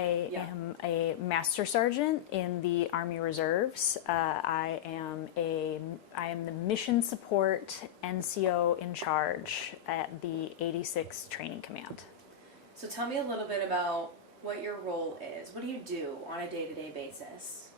I am a master sergeant in the Army Reserves. I am the mission support NCO in charge at the 86th Training Command. So tell me a little bit about what your role is. What do you do on a day-to-day basis?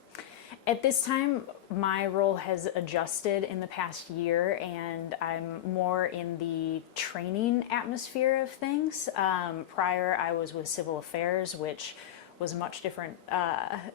At this time, my role has adjusted in the past year, and I'm more in the training atmosphere of things. Prior, I was with Civil Affairs, which was a much different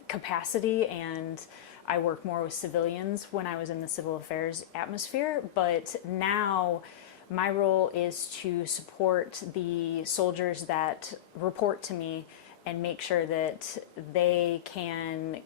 capacity, and I work more with civilians when I was in the Civil Affairs atmosphere. But now, my role is to support the soldiers that report to me and make sure that they can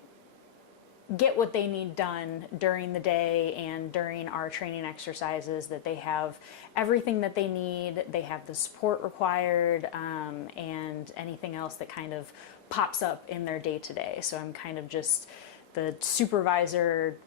get what they need done during the day and during our training exercises, that they have everything that they need, they have the support required, and anything else that kind of pops up in their day-to-day. So I'm kind of just the supervisor,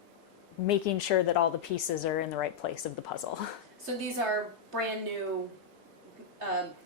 making sure that all the pieces are in the right place of the puzzle. So these are brand new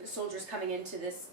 soldiers coming into this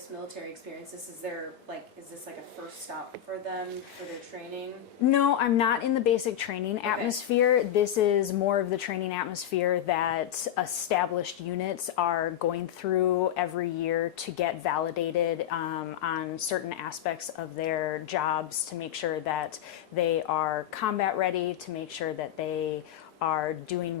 military experience. Is this like a first stop for them for their training? No, I'm not in the basic training atmosphere. This is more of the training atmosphere that established units are going through every year to get validated on certain aspects of their jobs, to make sure that they are combat ready, to make sure that they are doing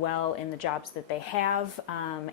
well in the jobs that they have,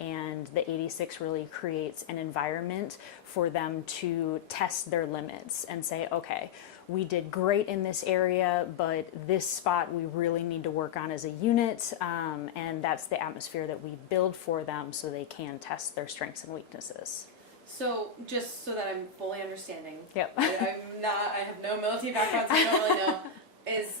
and the 86 really creates an environment for them to test their limits and say, okay, we did great in this area, but this spot we really need to work on as a unit, and that's the atmosphere that we build for them so they can test their strengths and weaknesses. So just so that I'm fully understanding, Yep. I have no military background, so I don't really know. Is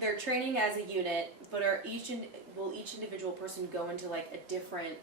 they're training as a unit, but will each individual person go into like a different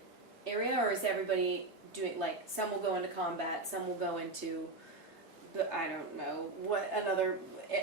area, or is everybody doing, like, some will go into combat, some will go into I don't know what another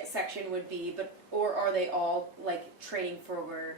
section would be, or are they all like training for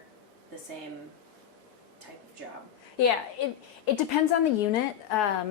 the same type of job? Yeah, it depends on the unit.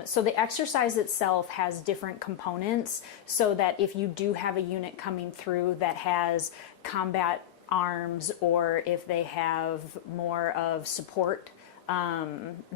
So the exercise itself has different components, so that if you do have a unit coming through that has combat arms, or if they have more of support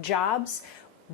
jobs,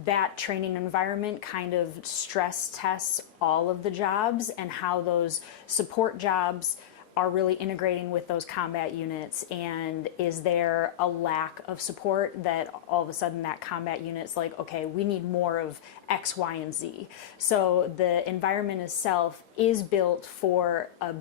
that training environment kind of stress tests all of the jobs and how those support jobs are really integrating with those combat units, and is there a lack of support that all of a sudden that combat unit's like, okay, we need more of X, Y, and Z. So the environment itself is built for a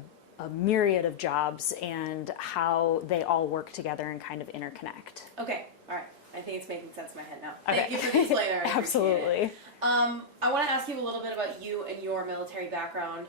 myriad of jobs and how they all work together and kind of interconnect. Okay, all right. I think it's making sense in my head now. Okay. Thank you for the explainer. Absolutely. I want to ask you a little bit about you and your military background.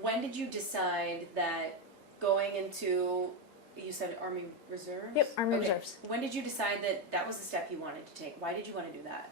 When did you decide that going into, you said Army Reserves? Yep, Army Reserves. When did you decide that that was the step you wanted to take? Why did you want to do that?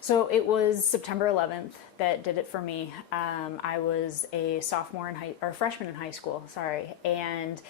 So it was September 11th that did it for me. I was a freshman in high school, and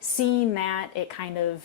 seeing that, it kind of,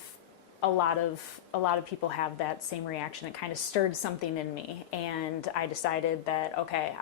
a lot of people have that same reaction. It kind of stirred something in me, and I decided that, okay,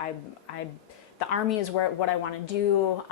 the Army is what I want to do.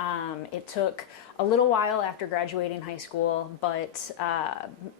It took a little while after graduating high school, but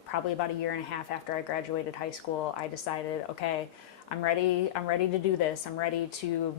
probably about a year and a half after I graduated high school, I decided, okay, I'm ready to do this. I'm ready to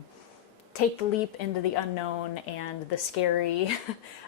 take the leap into the unknown and the scary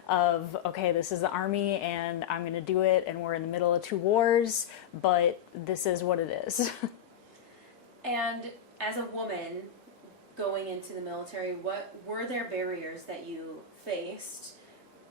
of, okay, this is the Army and I'm going to do it, and we're in the middle of 2 wars, but this is what it is. And as a woman going into the military, what were there barriers that you faced,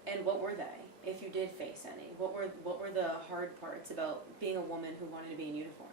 and what were they, if you did face any? What were the hard parts about being a woman who wanted to be in uniform?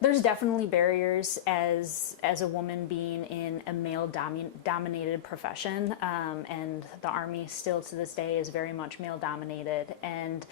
There's definitely barriers as a woman being in a male-dominated profession, and the Army still to this day is very much male-dominated. And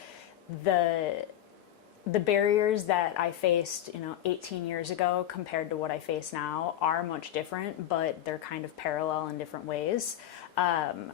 the barriers that I faced, 18 years ago compared to what I face now are much different, but they're kind of parallel in different ways.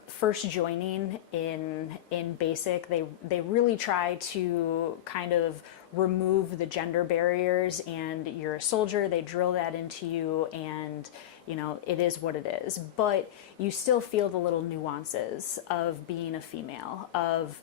First joining in basic, they really try to kind of remove the gender barriers, and you're a soldier, they drill that into you, and it is what it is. But you still feel the little nuances of being a female, of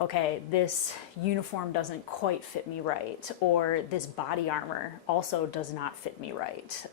okay, this uniform doesn't quite fit me right, or this body armor also does not fit me right.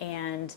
And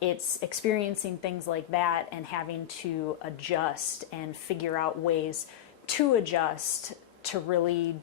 it's experiencing things like that and having to adjust and figure out ways to adjust to really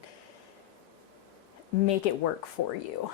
make it work for you.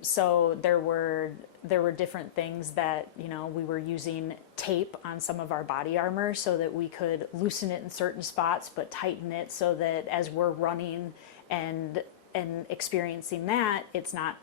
So there were different things that, we were using tape on some of our body armor so that we could loosen it in certain spots, but tighten it so that as we're running and experiencing that, it's not,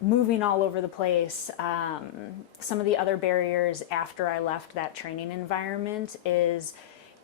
moving all over the place. Some of the other barriers after I left that training environment is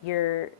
you're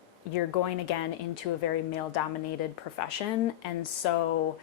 going again into a very male-dominated profession. And so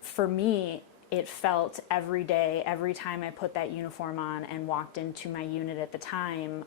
for me, it felt every day, every time I put that uniform on and walked into my unit at the time,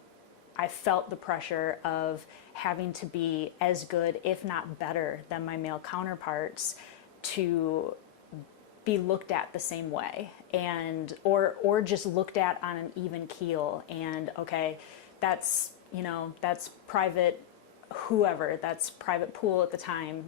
I felt the pressure of having to be as good, if not better, than my male counterparts to be looked at the same way, and or just looked at on an even keel. And okay, that's private whoever, that's Private Pool at the time.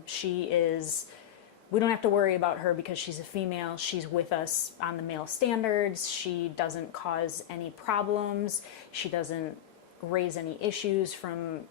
We don't have to worry about her because she's a female. She's with us on the male standards. She doesn't cause any problems. She doesn't raise any issues from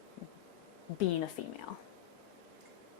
being a female.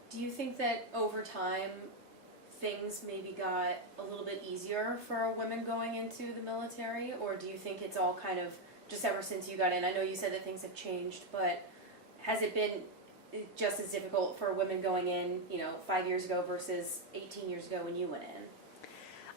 Do you think that over time things maybe got a little bit easier for women going into the military, or do you think it's all kind of just ever since you got in? I know you said that things have changed, but has it been just as difficult for women going in, 5 years ago versus 18 years ago when you went in?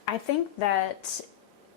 I think that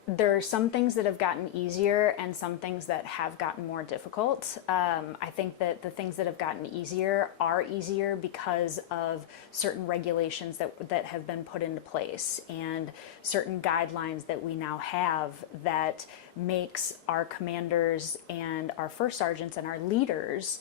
there are some things that have gotten easier and some things that have gotten more difficult. I think that the things that have gotten easier are easier because of certain regulations that have been put into place and certain guidelines that we now have that makes our commanders and our first sergeants and our leaders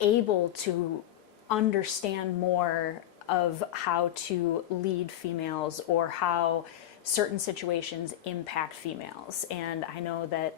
able to understand more of how to lead females or how certain situations impact females. And I know that,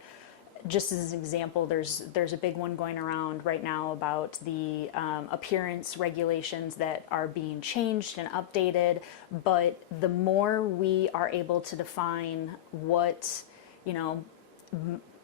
just as an example, there's a big one going around right now about the appearance regulations that are being changed and updated. But the more we are able to define what,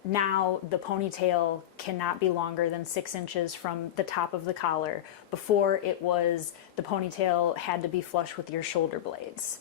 now the ponytail cannot be longer than 6 inches from the top of the collar. Before, it was the ponytail had to be flush with your shoulder blades.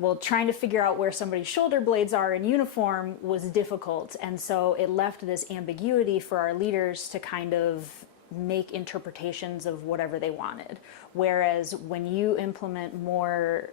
Well, trying to figure out where somebody's shoulder blades are in uniform was difficult, and so it left this ambiguity for our leaders to kind of make interpretations of whatever they wanted. Whereas when you implement more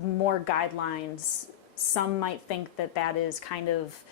guidelines, some might think that is kind of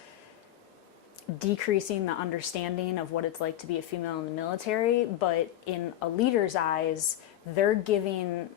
decreasing the understanding of what it's like to be a female in the military, but in a leader's eyes, they're giving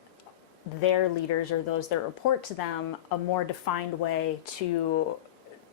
their leaders or those that report to them a more defined way to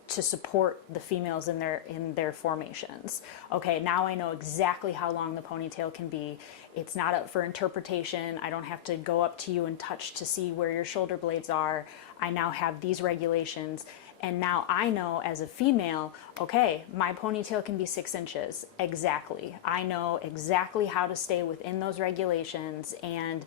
support the females in their formations. Okay, now I know exactly how long the ponytail can be. It's not up for interpretation. I don't have to go up to you and touch to see where your shoulder blades are. I now have these regulations. And now I know as a female, okay, my ponytail can be 6 inches. Exactly. I know exactly how to stay within those regulations. And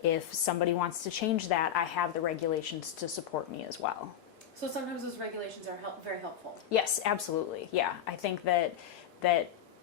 if somebody wants to change that, I have the regulations to support me as well. So sometimes those regulations are very helpful. Yes, absolutely. Yeah. I think that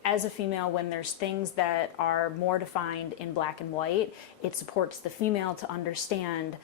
as a female, when there's things that are more defined in black and white, it supports the female to understand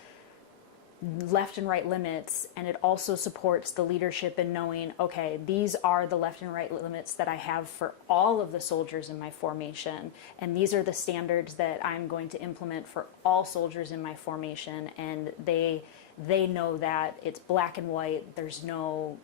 left and right limits, and it also supports the leadership in knowing, okay, these are the left and right limits that I have for all of the soldiers in my formation, and these are the standards that I'm going to implement for all soldiers in my formation, and they know that it's black and white. There's no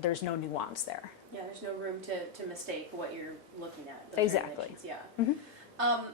nuance there. Yeah, there's no room to mistake what you're looking at. Exactly. Yeah. Mm-hmm.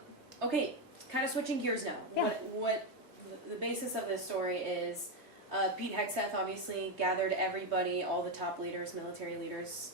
Okay, kind of switching gears now. Yeah. What the basis of this story is Pete Hegseth obviously gathered everybody, all the top leaders, military leaders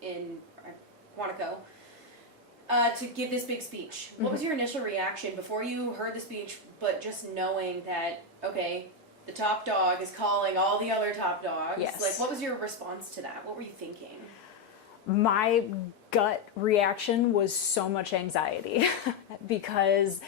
in Quantico, to give this big speech. What was your initial reaction before you heard the speech, but just knowing that, okay, the top dog is calling all the other top dogs? Yes. Like, what was your response to that? What were you thinking? My gut reaction was so much anxiety because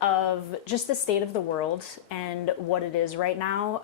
of just the state of the world and what it is right now.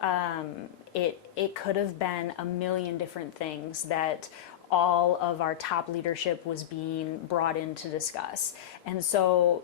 It could have been a million different things that all of our top leadership was being brought in to discuss. And so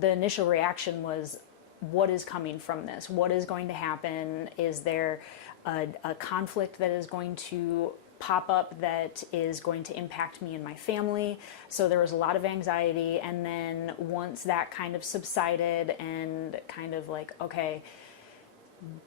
the initial reaction was, what is coming from this? What is going to happen? Is there a conflict that is going to pop up that is going to impact me and my family? So there was a lot of anxiety, and then once that kind of subsided and kind of like, okay,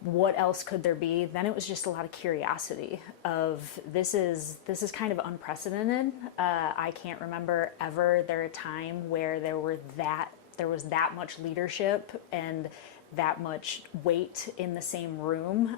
what else could there be? Then it was just a lot of curiosity of this is kind of unprecedented. I can't remember ever there a time where there was that much leadership and that much weight in the same room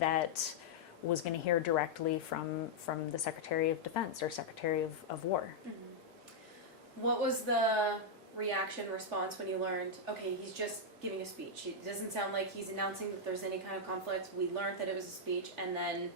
that was going to hear directly from the Secretary of Defense or Secretary of War. Mm-hmm. What was the response when you learned, okay, he's just giving a speech? It doesn't sound like he's announcing that there's any kind of conflict. We learned that it was a speech, and then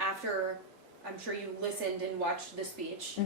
after, I'm sure you listened and watched the speech,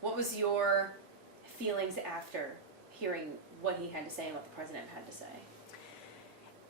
what was your feelings after hearing what he had to say and what the president had to say?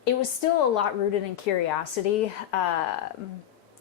It was still a lot rooted in curiosity,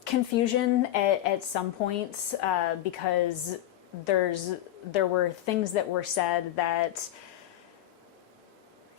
confusion at some points, because there were things that were said that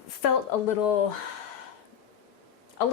felt it was a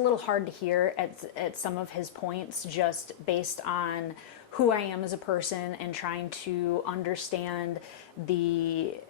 little hard to hear at some of his points, just based on who I am as a person and trying to understand the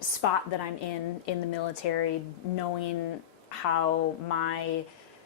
spot that I'm in the military, knowing how my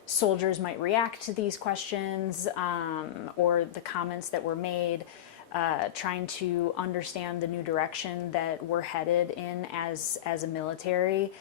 soldiers might react to these questions, or the comments that were made, trying to understand the new direction that we're headed in as a military.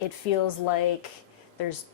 It feels like there's,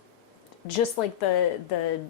just like the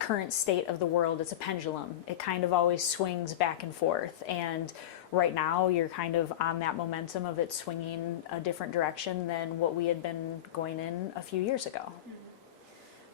current state of the world, it's a pendulum. It kind of always swings back and forth, and right now you're kind of on that momentum of it swinging a different direction than what we had been going in a few years ago.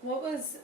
What was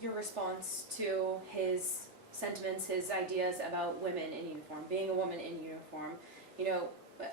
your response to his sentiments, his ideas about women in uniform, being a woman in uniform? You know,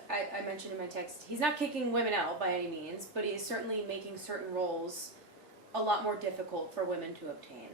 I mentioned in my text, he's not kicking women out by any means, but he's certainly making certain roles a lot more difficult for women to obtain,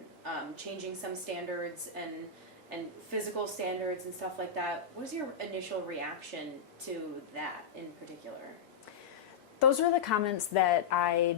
changing some standards and physical standards and stuff like that. What is your initial reaction to that in particular? Those are the comments that I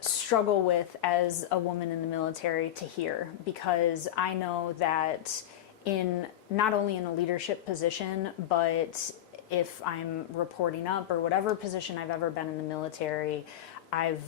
struggle with as a woman in the military to hear, because I know that in not only in a leadership position, but if I'm reporting up or whatever position I've ever been in the military, I've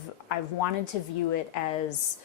wanted to view it as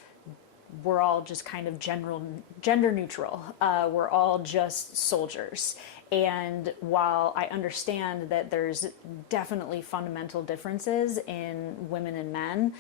we're all just kind of gender neutral. We're all just soldiers. And while I understand that there's definitely fundamental differences in women and men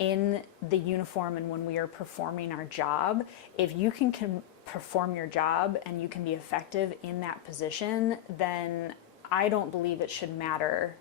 in the uniform and when we are performing our job, if you can perform your job and you can be effective in that position, then I don't believe it should matter,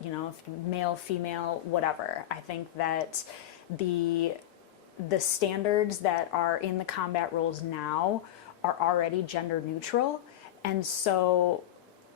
you know, if male, female, whatever. I think that the standards that are in the combat roles now are already gender neutral. And so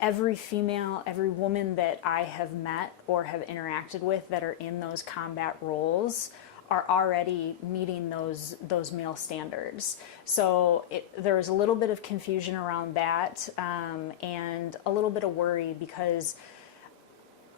every female, every woman that I have met or have interacted with that are in those combat roles are already meeting those male standards. So there was a little bit of confusion around that, and a little bit of worry, because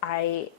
I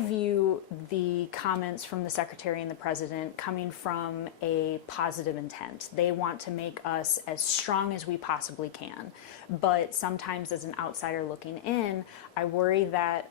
view the comments from the Secretary and the President coming from a positive intent. They want to make us as strong as we possibly can. But sometimes as an outsider looking in, I worry that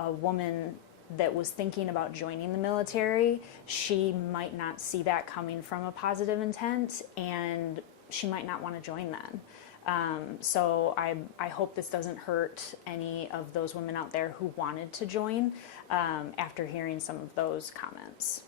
a woman that was thinking about joining the military, she might not see that coming from a positive intent, and she might not want to join then. So I hope this doesn't hurt any of those women out there who wanted to join after hearing some of those comments.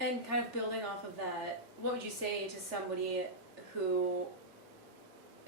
And kind of building off of that, what would you say to somebody who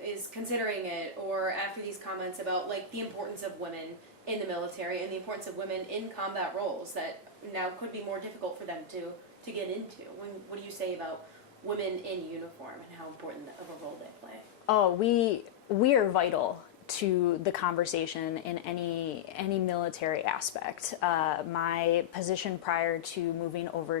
is considering it, or after these comments about like the importance of women in the military and the importance of women in combat roles that now could be more difficult for them to get into? What do you say about women in uniform and how important of a role they play? Oh, we are vital to the conversation in any military aspect. My position prior to moving over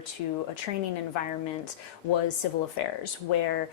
to a training environment was civil affairs, where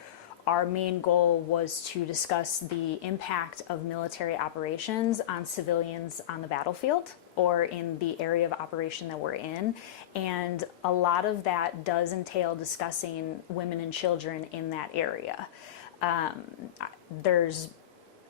our main goal was to discuss the impact of military operations on civilians on the battlefield or in the area of operation that we're in. And a lot of that does entail discussing women and children in that area.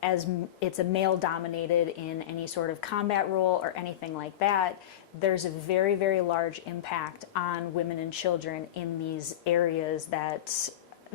As it's a male dominated in any sort of combat role or anything like that, there's a very, very large impact on women and children in these areas that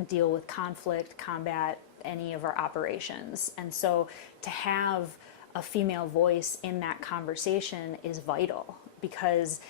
deal with conflict, combat, any of our operations. And so to have a female voice in that conversation is vital, because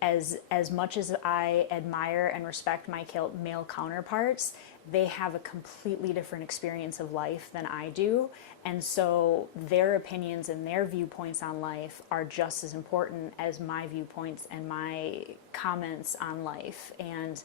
as much as I admire and respect my male counterparts, they have a completely different experience of life than I do. And so their opinions and their viewpoints on life are just as important as my viewpoints and my comments on life. And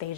they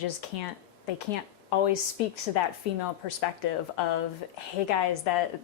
can't always speak to that female perspective of, hey guys, that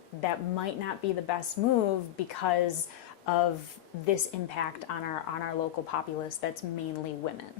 might not be the best move because of this impact on our local populace that's mainly women.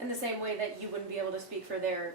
In the same way that you wouldn't be able to speak for their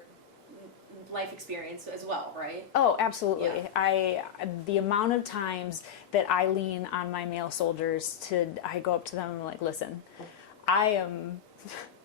life experience as well, right? Oh, absolutely. Yeah. The amount of times that I lean on my male soldiers I go up to them and I'm like, listen, I am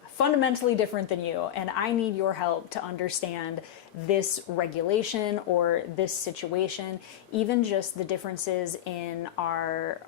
fundamentally different than you, and I need your help to understand this regulation or this situation, even just the differences in our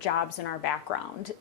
jobs and our background.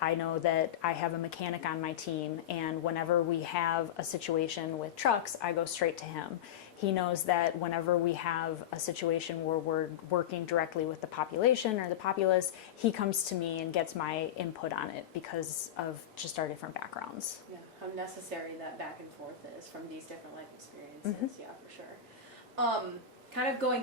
I know that I have a mechanic on my team, and whenever we have a situation with trucks, I go straight to him. He knows that whenever we have a situation where we're working directly with the population or the populace, he comes to me and gets my input on it because of just our different backgrounds. Yeah, how necessary that back and forth is from these different life experiences. Yeah, for sure. Kind of going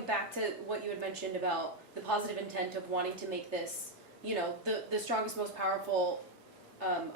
back to what you had mentioned about the positive intent of wanting to make this, the strongest, most powerful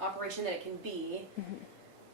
operation that it can be. Mm-hmm.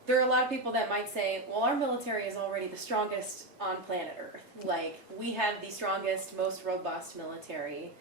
There are a lot of people that might say, well, our military is already the strongest on planet Earth. Like, we have the strongest, most robust military.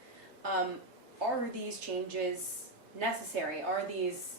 Are these changes necessary? Are these,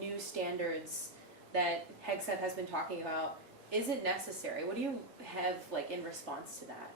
new standards that Hegseth has been talking about, is it necessary? What do you have, in response to that?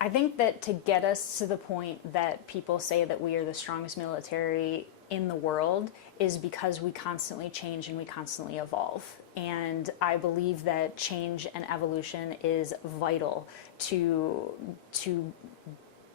I think that to get us to the point that people say that we are the strongest military in the world is because we constantly change and we constantly evolve. And I believe that change and evolution is vital to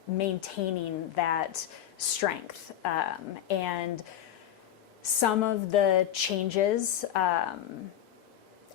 maintaining that strength. And some of the changes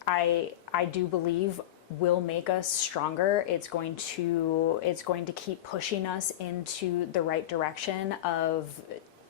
I do believe will make us stronger. It's going to keep pushing us into the right direction of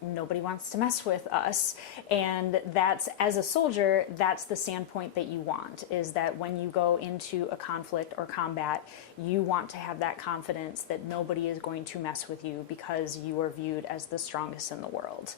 nobody wants to mess with us. And that's, as a soldier, that's the standpoint that you want, is that when you go into a conflict or combat, you want to have that confidence that nobody is going to mess with you because you are viewed as the strongest in the world.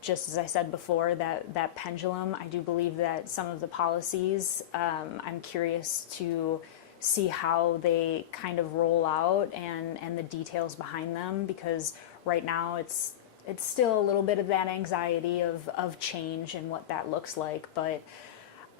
Just as I said before, that pendulum, I do believe that some of the policies, I'm curious to see how they kind of roll out and the details behind them, because right now it's still a little bit of that anxiety of change and what that looks like, but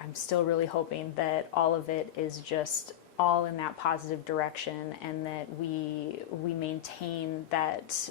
I'm still really hoping that all of it is just all in that positive direction, and that we maintain that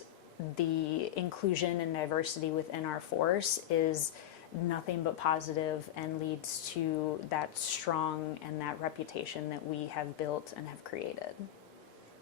the inclusion and diversity within our force is nothing but positive and leads to that strong and that reputation that we have built and have created.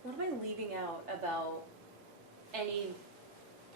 What am I leaving out about any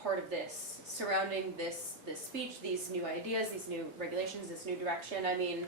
part of this surrounding this speech, these new ideas, these new regulations, this new direction? I mean,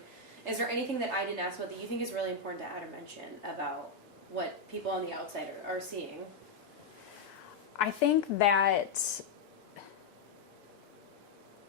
Is there anything that I didn't ask about that you think is really important to add or mention about what people on the outside are seeing? I think that,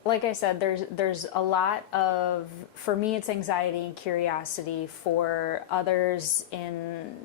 like I said, there's a lot of, for me it's anxiety and curiosity. For others in,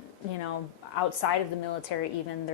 outside of the military even,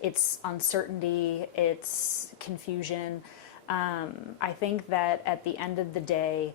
it's uncertainty, it's confusion. I think that at the end of the day,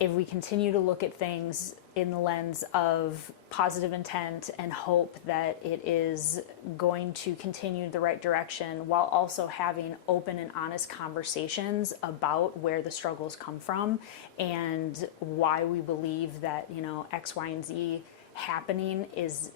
if we continue to look at things in the lens of positive intent and hope that it is going to continue the right direction, while also having open and honest conversations about where the struggles come from and why we believe that, X, Y, and Z happening is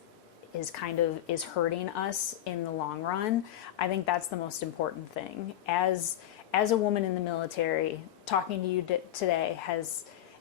hurting us in the long run, I think that's the most important thing. As a woman in the military, talking to you today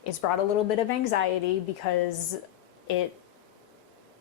it's brought a little bit of anxiety because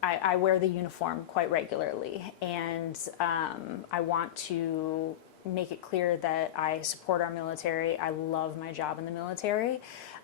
I wear the uniform quite regularly, and I want to make it clear that I support our military. I love my job in the military,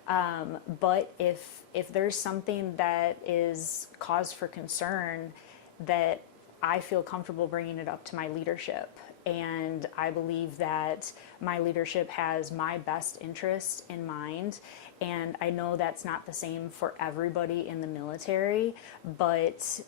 but if there's something that is cause for concern, that I feel comfortable bringing it up to my leadership. And I believe that my leadership has my best interest in mind. And I know that's not the same for everybody in the military, but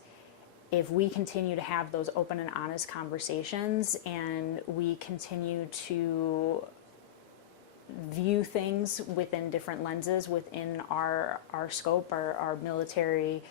if we continue to have those open and honest conversations and we continue to view things within different lenses within our scope, our military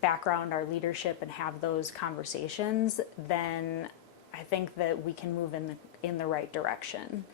background, our leadership, and have those conversations, then I think that we can move in the right direction.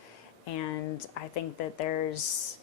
And I think that there's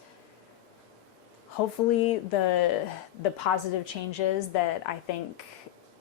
hopefully the positive changes that I think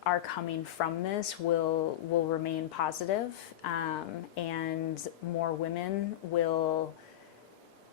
are coming from this will remain positive, and more women will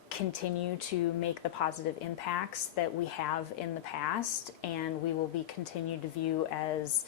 continue to make the positive impacts that we have in the past, and we will be continued to view as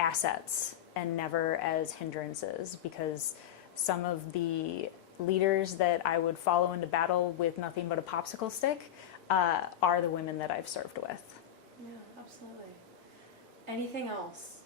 assets and never as hindrances, because some of the leaders that I would follow into battle with nothing but a popsicle stick are the women that I've served with. Yeah, absolutely. Anything else?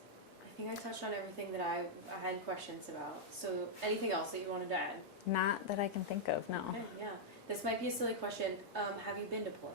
I think I touched on everything that I had questions about. So anything else that you wanted to add? Not that I can think of, no. Okay, yeah. This might be a silly question. Have you been deployed?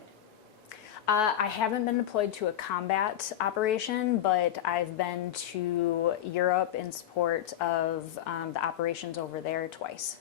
I haven't been deployed to a combat operation, but I've been to Europe in support of the operations over there twice.